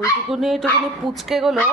ওইটুকুনি এইটুকুনি পুচকেগুলো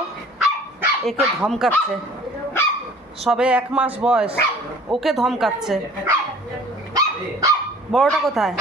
একে ধমকাচ্ছে, সবে 1 মাস বয়স, ওকে ধমকাচ্ছে। বড়টা কোথায়?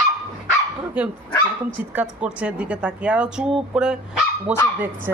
এরকম চিৎকার করছে এর দিকে তাকিয়ে, আরও চুপ করে বসে দেখছে।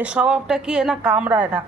এর স্বভাবটা কি, এ না কামড়ায় না,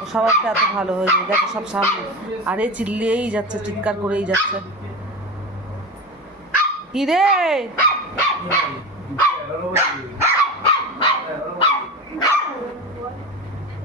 ও স্বভাবটা এত ভালো হয়ে যায়, দেখো সব সামনে, আর এ চিল্লিয়েই যাচ্ছে, চিৎকার করেই যাচ্ছে। কি রে,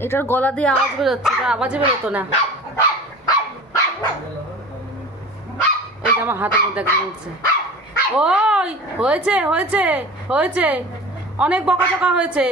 এটার গলা দিয়ে আওয়াজ বেরোচ্ছে, আওয়াজই বেরোতো না। ওই যে আমার হাতের মধ্যে একদম উঠছে। ওই হয়েছে হয়েছে হয়েছে, অনেক বকাঝকা হয়েছে,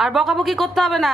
আর বকাবকি করতে হবে না।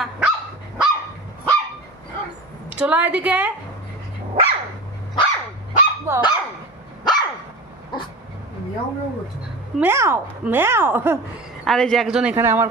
চলো এদিকে। ম্যাও ম্যাও। আরে যে একজন এখানে আমার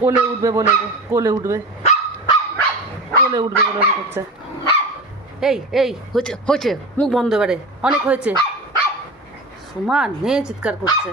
কোলে উঠবে বলে, কোলে উঠবে কোলে উঠবে বলে মনে করছে। এই এই হয়েছে হয়েছে, মুখ বন্ধ, এবারে অনেক হয়েছে। সমান নিয়ে চিৎকার করছে।